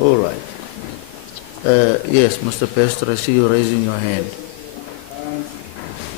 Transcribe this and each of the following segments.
All right. Yes, Mr. Pastor, I see you raising your hand.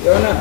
Your Honor,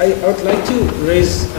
I would like to raise.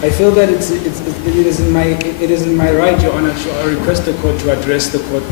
I feel that it is in my right, Your Honor, to request the court to address the court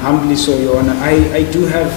humbly. So, Your Honor, I do have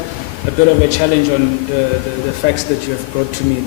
a bit of a challenge on the facts that you have brought to me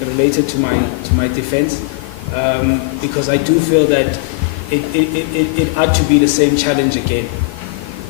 related to my defense, because I do feel that it ought to be the same challenge again,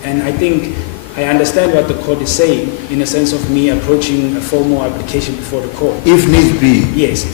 and I think I understand what the court is saying in a sense of me approaching a formal application before the court. If need be. Yes.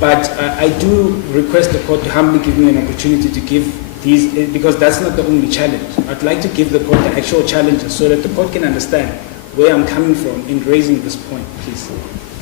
But I do request the court to humbly give me an opportunity to give these, because that's not the only challenge. I'd like to give the court the actual challenges so that the court can understand where I'm coming from in raising this point, please.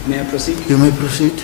May I proceed? You may proceed.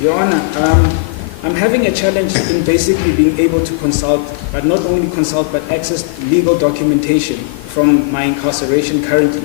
Your Honor, I'm having a challenge in basically being able to consult, but not only consult, but access legal documentation from my incarceration currently.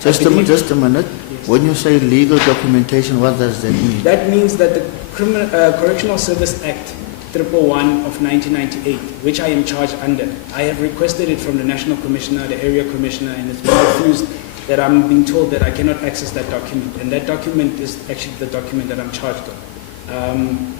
Just a minute. Yes. When you say legal documentation, what does that mean? That means that the Correctional Service Act 111 of 1998, which I am charged under, I have requested it from the National Commissioner, the Area Commissioner, and it's been refused. That I'm being told that I cannot access that document, and that document is actually the document that I'm charged on.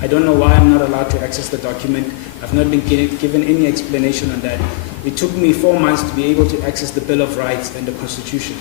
I don't know why I'm not allowed to access the document. I've not been given any explanation on that. It took me 4 months to be able to access the Bill of Rights and the Constitution.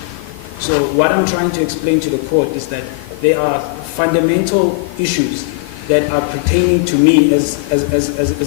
So what I'm trying to explain to the court is that there are fundamental issues that are pertaining to me as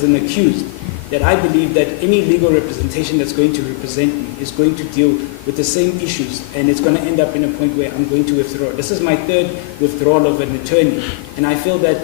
an accused, that I believe that any legal representation that's going to represent me is going to deal with the same issues, and it's going to end up in a point where I'm going to withdraw. This is my third withdrawal of an attorney, and I feel that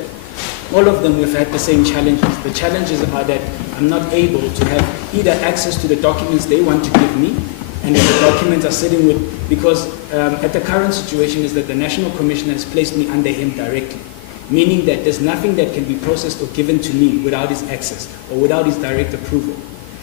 all of them have had the same challenges. The challenges are that I'm not able to have either access to the documents they want to give me, and that the documents are sitting with, because at the current situation is that the National Commissioner has placed me under him directly, meaning that there's nothing that can be processed or given to me without his access or without his direct approval.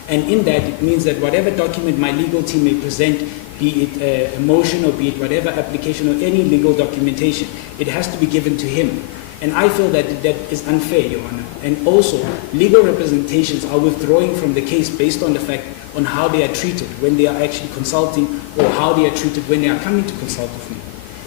And in that, it means that whatever document my legal team may present, be it a motion or be it whatever application or any legal documentation, it has to be given to him. And I feel that that is unfair, Your Honor. And also, legal representations are withdrawing from the case based on the fact on how they are treated when they are actually consulting, or how they are treated when they are coming to consult with me.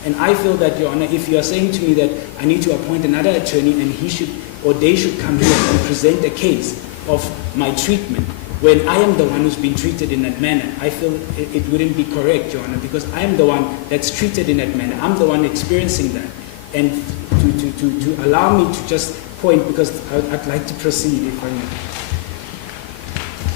And I feel that, Your Honor, if you are saying to me that I need to appoint another attorney and he should, or they should come here and present a case of my treatment, when I am the one who's been treated in that manner, I feel it wouldn't be correct, Your Honor, because I am the one that's treated in that manner. I'm the one experiencing that. And to allow me to just point, because I'd like to proceed if I may.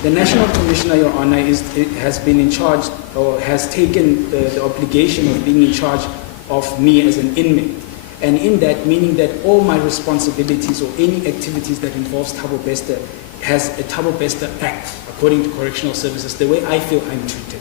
The National Commissioner, Your Honor, has been in charge, or has taken the obligation of being in charge of me as an inmate. And in that, meaning that all my responsibilities or any activities that involves Thabo Bester has a Thabo Bester Act, according to Correctional Services, the way I feel I'm treated.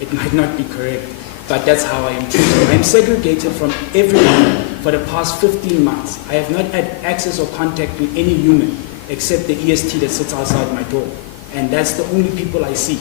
It might not be correct, but that's how I am treated. I am segregated from everyone for the past 15 months. I have not had access or contact with any human except the EST that sits outside my door. And that's the only people I see.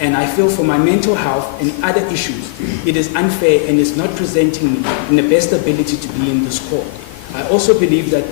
And I feel for my mental health and other issues, it is unfair and is not presenting me in the best ability to be in this court. I also believe that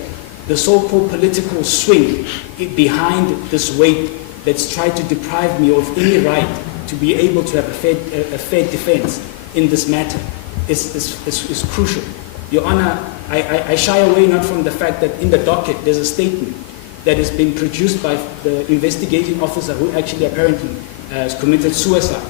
the so-called political swing behind this weight that's tried to deprive me of any right to be able to have a fair defense in this matter is crucial. Your Honor, I shy away not from the fact that in the docket there's a statement that has been produced by the investigating officer who actually apparently has committed suicide,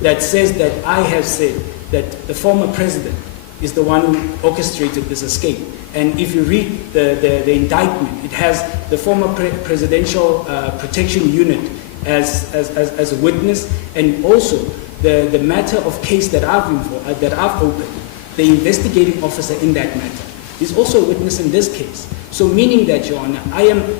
that says that I have said that the former president is the one who orchestrated this escape. And if you read the indictment, it has the former presidential protection unit as a witness, and also the matter of case that I've opened, the investigating officer in that matter is also a witness in this case. So meaning that, Your Honor, I am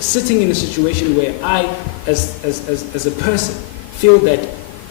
sitting in a situation where I, as a person, feel that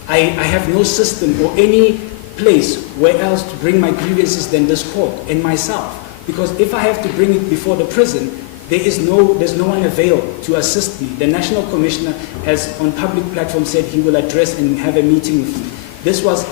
I have no system or any place where else to bring my grievances than this court and myself. Because if I have to bring it before the prison, there's no one available to assist me. The National Commissioner has on public platform said he will address and have a meeting with me. This was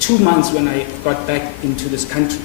2 months when I got back into this country.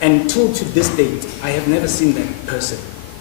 And till to this date, I have never seen that person.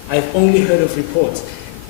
I've only heard of reports.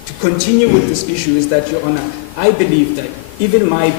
to continue with this issue is that, Your Honor, I believe that even my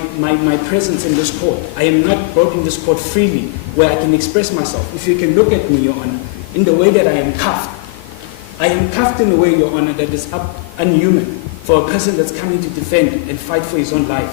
presence in this court, I am not brought in this court freely where I can express myself. If you can look at me, Your Honor, in the way that I am cuffed in a way, Your Honor, that is unhuman for a person that's coming to defend and fight for his own life.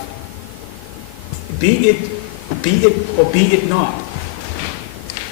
Be it or be it not.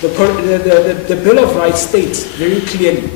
The Bill of Rights states very clearly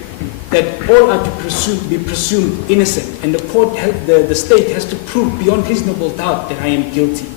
that all are to be presumed innocent, and the state has to prove beyond reasonable doubt that I am guilty.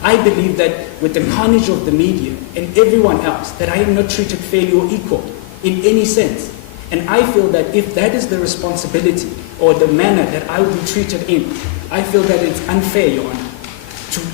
I believe that with the carnage of the media and everyone else, that I am not treated fairly or equal in any sense. And I feel that if that is the responsibility or the manner that I will be treated in, I feel that it's unfair, Your Honor,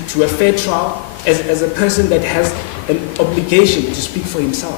to a fair trial as a person that has an obligation to speak for himself,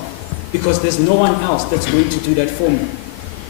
because there's no one else that's going to do that for me.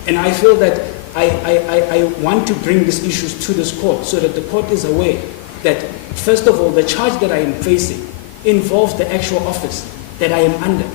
And I feel that I want to bring these issues to this court so that the court is aware that, first of all, the charge that I am facing involves the actual office that I am under.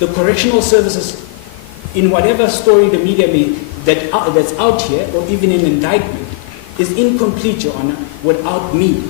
The correctional services, in whatever story the media that's out here, or even in indictment, is incomplete, Your Honor, without me.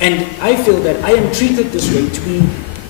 And I feel that I am treated this way to be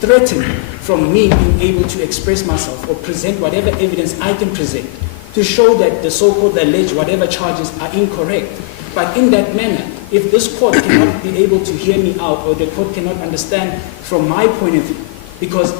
threatened from me being able to express myself or present whatever evidence I can present to show that the so-called alleged whatever charges are incorrect. But in that manner, if this court cannot be able to hear me out, or the court cannot understand from my point of view, because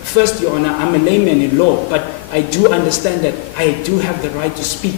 first, Your Honor, I'm a layman in law, but I do understand that I do have the right to speak.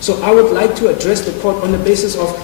So I would like to address the court on the basis of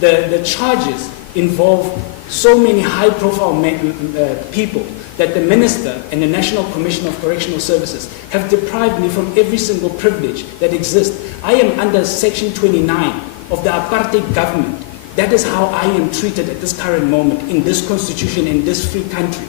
the charges involve so many high-profile people that the Minister and the National Commission of Correctional Services have deprived me from every single privilege that exists. I am under Section 29 of the apartheid government. That is how I am treated at this current moment in this constitution, in this free country.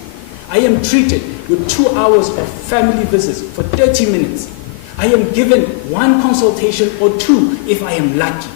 I am treated with 2 hours of family visits for 30 minutes. I am given 1 consultation or 2 if I am lucky.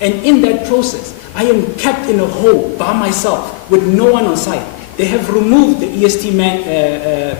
And in that process, I am kept in a hole by myself with no one on site. They have removed the EST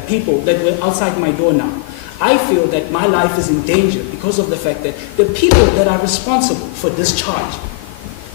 people that were outside my door now. I feel that my life is in danger because of the fact that the people that are responsible for this charge,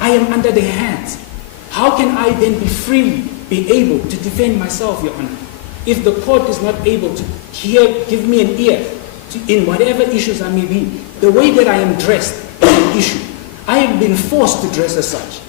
I am under their hands. How can I then be able to defend myself, Your Honor, if the court is not able to give me an ear in whatever issues I may be? The way that I am dressed is an issue. I have been forced to dress as such.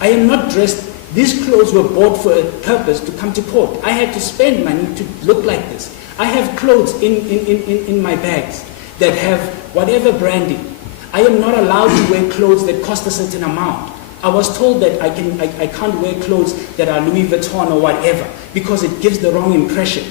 I am not dressed. These clothes were bought for a purpose to come to court. I had to spend money to look like this. I have clothes in my bags that have whatever branding. I am not allowed to wear clothes that cost a certain amount. I was told that I can't wear clothes that are Louis Vuitton or whatever because it gives the wrong impression.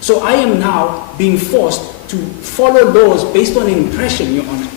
So I am now being forced to follow laws based on impression, Your Honor.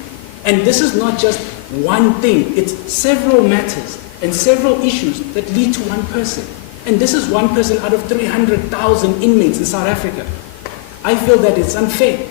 And this is not just one thing. It's several matters and several issues that lead to one person. And this is one person out of 300,000 inmates in South Africa. I feel that it's unfair.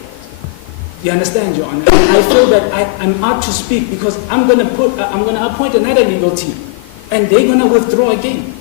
You understand, Your Honor? I feel that I'm out to speak because I'm going to appoint another legal team, and they're going to withdraw again.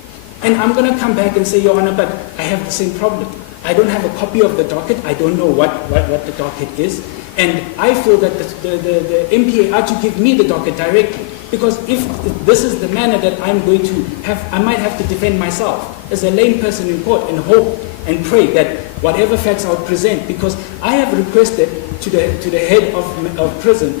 And I'm going to come back and say, Your Honor, but I have the same problem. I don't have a copy of the docket. I don't know what the docket is. And I feel that the MPA are to give me the docket directly. Because if this is the manner that I'm going to have, I might have to defend myself as a lame person in court and hope and pray that whatever facts I would present, because I have requested to the head of prison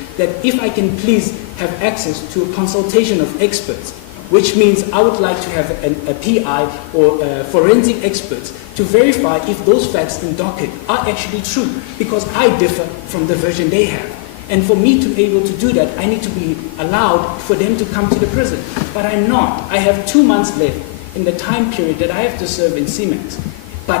that if I can please have access to a consultation of experts, which means I would like to have a PI or forensic experts to verify if those facts in docket are actually true, because I differ from the version they have. And for me to be able to do that, I need to be allowed for them to come to the prison. But I'm not. I have 2 months left in the time period that I have to serve in CMAX. But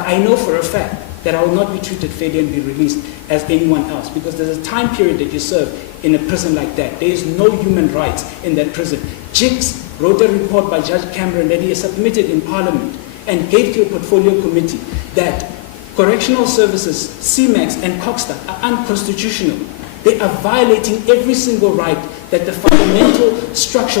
I know for a fact that I will not be treated fairly and be released as anyone else, because there's a time period that you serve in a prison like that. There is no human rights in that prison. JIX wrote a report by Judge Cameron that he has submitted in Parliament and gave to a portfolio committee that correctional services, CMAX and COCSTA are unconstitutional. They are violating every single right that the fundamental structure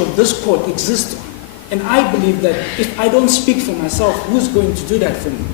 of this court exists on. And I believe that if I don't speak for myself, who's going to do that for me?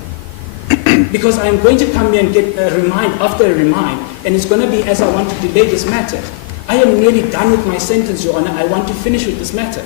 Because I'm going to come here and get a remind after a remind, and it's going to be as I want to delay this matter. I am nearly done with my sentence, Your Honor. I want to finish with this matter.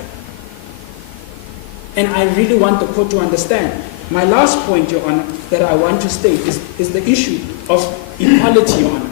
And I really want the court to understand. My last point, Your Honor, that I want to state is the issue of equality, Your Honor.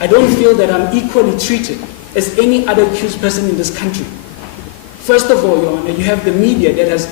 I don't feel that I'm equally treated as any other accused person in this country. First of all, Your Honor, you have the media that has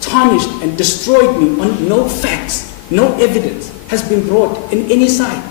tarnished and destroyed me on no facts, no evidence has been brought in any side.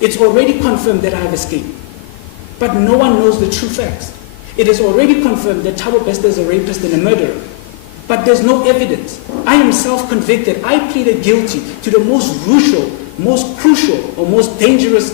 It's already confirmed that I have escaped. But no one knows the true facts. It is already confirmed that Thabo Bester is a rapist and a murderer. But there's no evidence. I am self-convicted. I pleaded guilty to the most crucial or most dangerous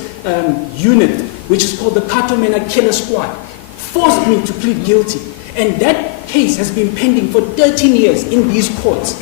unit, which is called the Katomena Killer Squad, forced me to plead guilty. And that case has been pending for 13 years in these courts.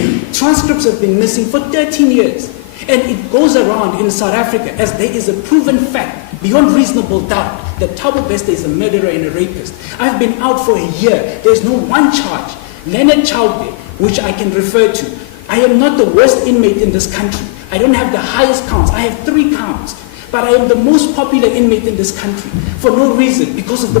Transcripts have been missing for 13 years. And it goes around in South Africa as there is a proven fact, beyond reasonable doubt, that Thabo Bester is a murderer and a rapist. I've been out for a year. There's no one charge. Leonard Childbay, which I can refer to. I am not the worst inmate in this country. I don't have the highest counts. I have 3 counts. But I am the most popular inmate in this country for no reason, because of the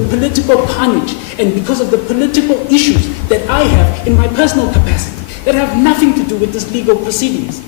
political carnage and because of the political issues that I have in my personal capacity that have nothing to do with this legal proceedings.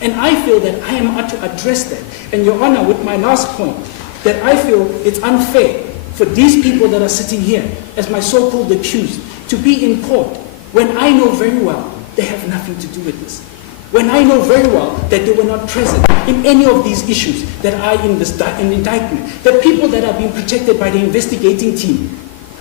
And I feel that I am out to address that. And Your Honor, with my last point, that I feel it's unfair for these people that are sitting here as my so-called accused to be in court when I know very well they have nothing to do with this. When I know very well that they were not present in any of these issues that are in this indictment. The people that are being protected by the investigating team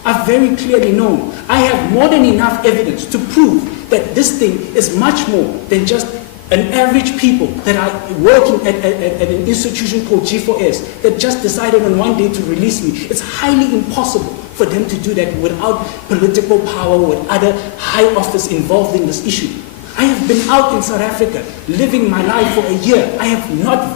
are very clearly known. I have more than enough evidence to prove that this thing is much more than just an average people that are working at an institution called G4S that just decided on one day to release me. It's highly impossible for them to do that without political power or other high office involved in this issue. I have been out in South Africa living my life for a year. I have not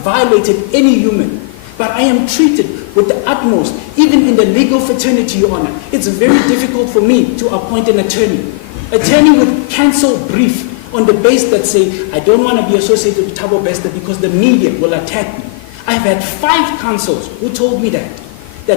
violated any human, but I am treated with the utmost, even in the legal fraternity, Your Honor. It's very difficult for me to appoint an attorney. Attorney would cancel brief on the base that say, I don't want to be associated with Thabo Bester because the media will attack me. I've had 5 counsels who told me that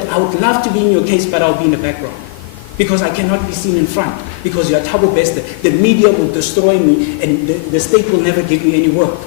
I would love to be in your case, but I'll be in the background because I cannot be seen in front because you are Thabo Bester. The media will destroy me and the state will never give me any work.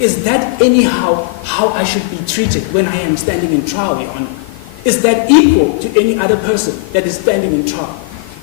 Is that anyhow how I should be treated when I am standing in trial, Your Honor? Is that equal to any other person that is standing in trial?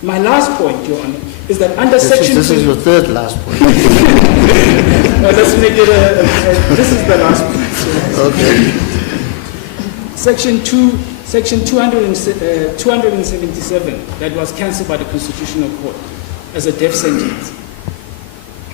My last point, Your Honor, is that under Section... This is your third last point. Let's make it this is the last point. Okay. Section 277 that was cancelled by the Constitutional Court as a death sentence.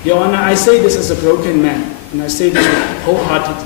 Your Honor, I say this as a broken man, and I say this wholeheartedly.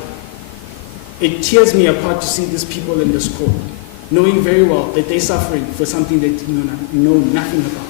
It tears me apart to see these people in this court, knowing very well that they're suffering for something they know nothing about.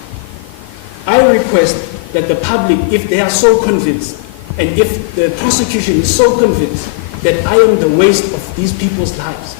I request that the public, if they are so convinced, and if the prosecution is so convinced that I am the waste of these people's lives,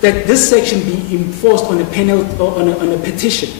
that this section be enforced on a penalty or on a petition,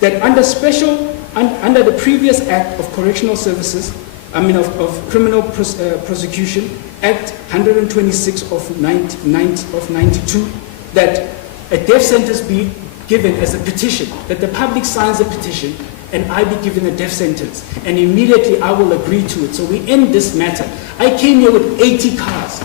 that under the previous Act of Correctional Services, of Criminal Prosecution, Act 126 of 92, that a death sentence be given as a petition, that the public signs a petition and I be given a death sentence, and immediately I will agree to it. So we end this matter. I came here with 80 cars.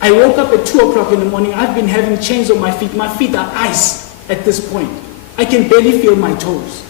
I woke up at 2 o'clock in the morning. I've been having chains on my feet. My feet are ice at this point. I can barely feel my toes.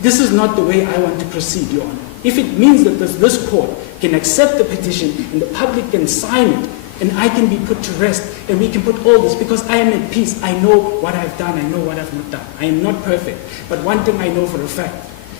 This is not the way I want to proceed, Your Honor. If it means that this court can accept the petition and the public can sign it, and I can be put to rest, and we can put all this, because I am at peace. I know what I've done, I know what I've not done. I am not perfect, but one thing I know for a fact,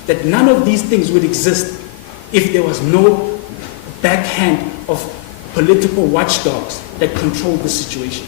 that none of these things would exist if there was no backhand of political watchdogs that control the situation.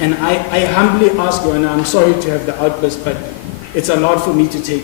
And I humbly ask you, and I'm sorry to have the outburst, but it's a lot for me to take.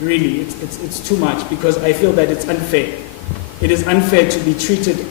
Really, it's too much, because I feel that it's unfair. It is unfair to be treated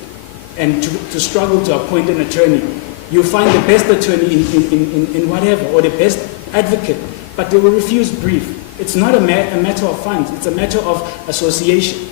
and to struggle to appoint an attorney. You find the best attorney in whatever, or the best advocate, but they will refuse brief. It's not a matter of funds, it's a matter of association.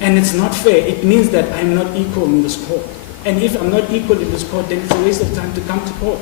And it's not fair. It means that I'm not equal in this court. And if I'm not equal in this court, then it's a waste of time to come to court.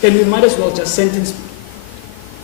Then we might as well just sentence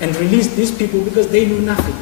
and release these people because they knew nothing.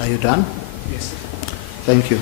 Are you done? Yes. Thank you.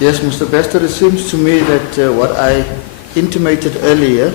Yes, Mr. Bester, it seems to me that what I intimated earlier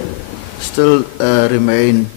still remain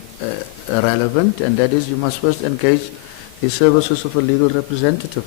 relevant, and that is you must first engage the services of a legal representative.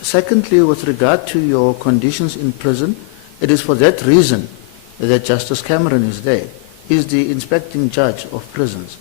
Secondly, with regard to your conditions in prison, it is for that reason that Justice Cameron is there. He is the inspecting judge of prisons.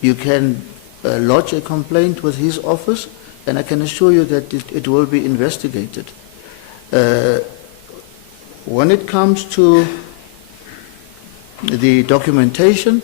You can lodge a complaint with his office, and I can assure you that it will be investigated. When it comes to the documentation,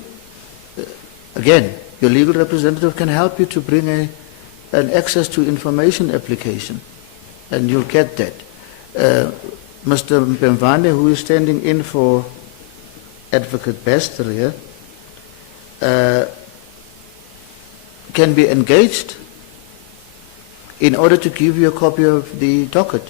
again, your legal representative can help you to bring an access to information application, and you'll get that. Mr. Mpemvane, who is standing in for Advocate Bester here, can be engaged in order to give you a copy of the docket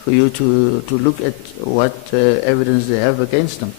for you to look at what evidence they have against them.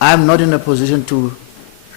I'm not in a position to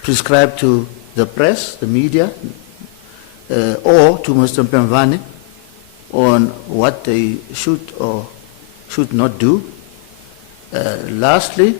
prescribe to the press, the media, or to Mr. Mpemvane on what they should or should not do. Lastly,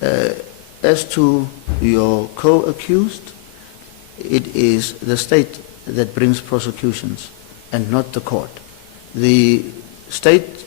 as to your co-accused, it is the state that brings prosecutions and not the court. The state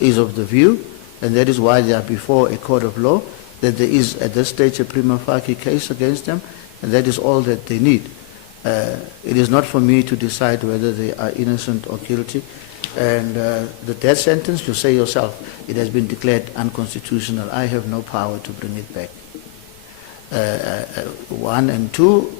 is of the view, and that is why they are before a court of law, that there is at this stage a prima facie case against them, and that is all that they need. It is not for me to decide whether they are innocent or guilty. And the death sentence, you say yourself, it has been declared unconstitutional. I have no power to bring it back. One, and two,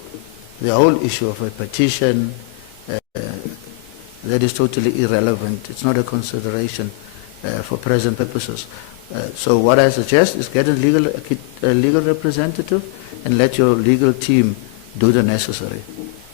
the whole issue of a petition, that is totally irrelevant. It's not a consideration for present purposes. So what I suggest is get a legal representative and let your legal team do the necessary.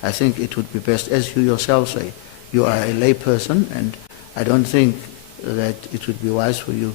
I think it would be best, as you yourself say, you are a lay person, and I don't think that it would be wise for you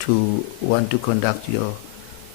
to want to conduct your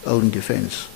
own defense.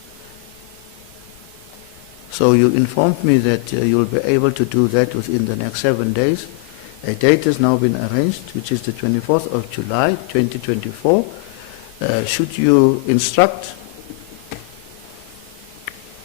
So you informed me that you'll be able to do that within the next 7 days. A date has now been arranged, which is the 24th of July, 2024. Should you instruct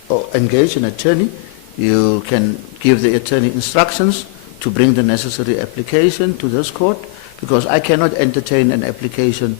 or engage an attorney, you can give the attorney instructions to bring the necessary application to this court, because I cannot entertain an application,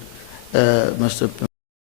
Mr.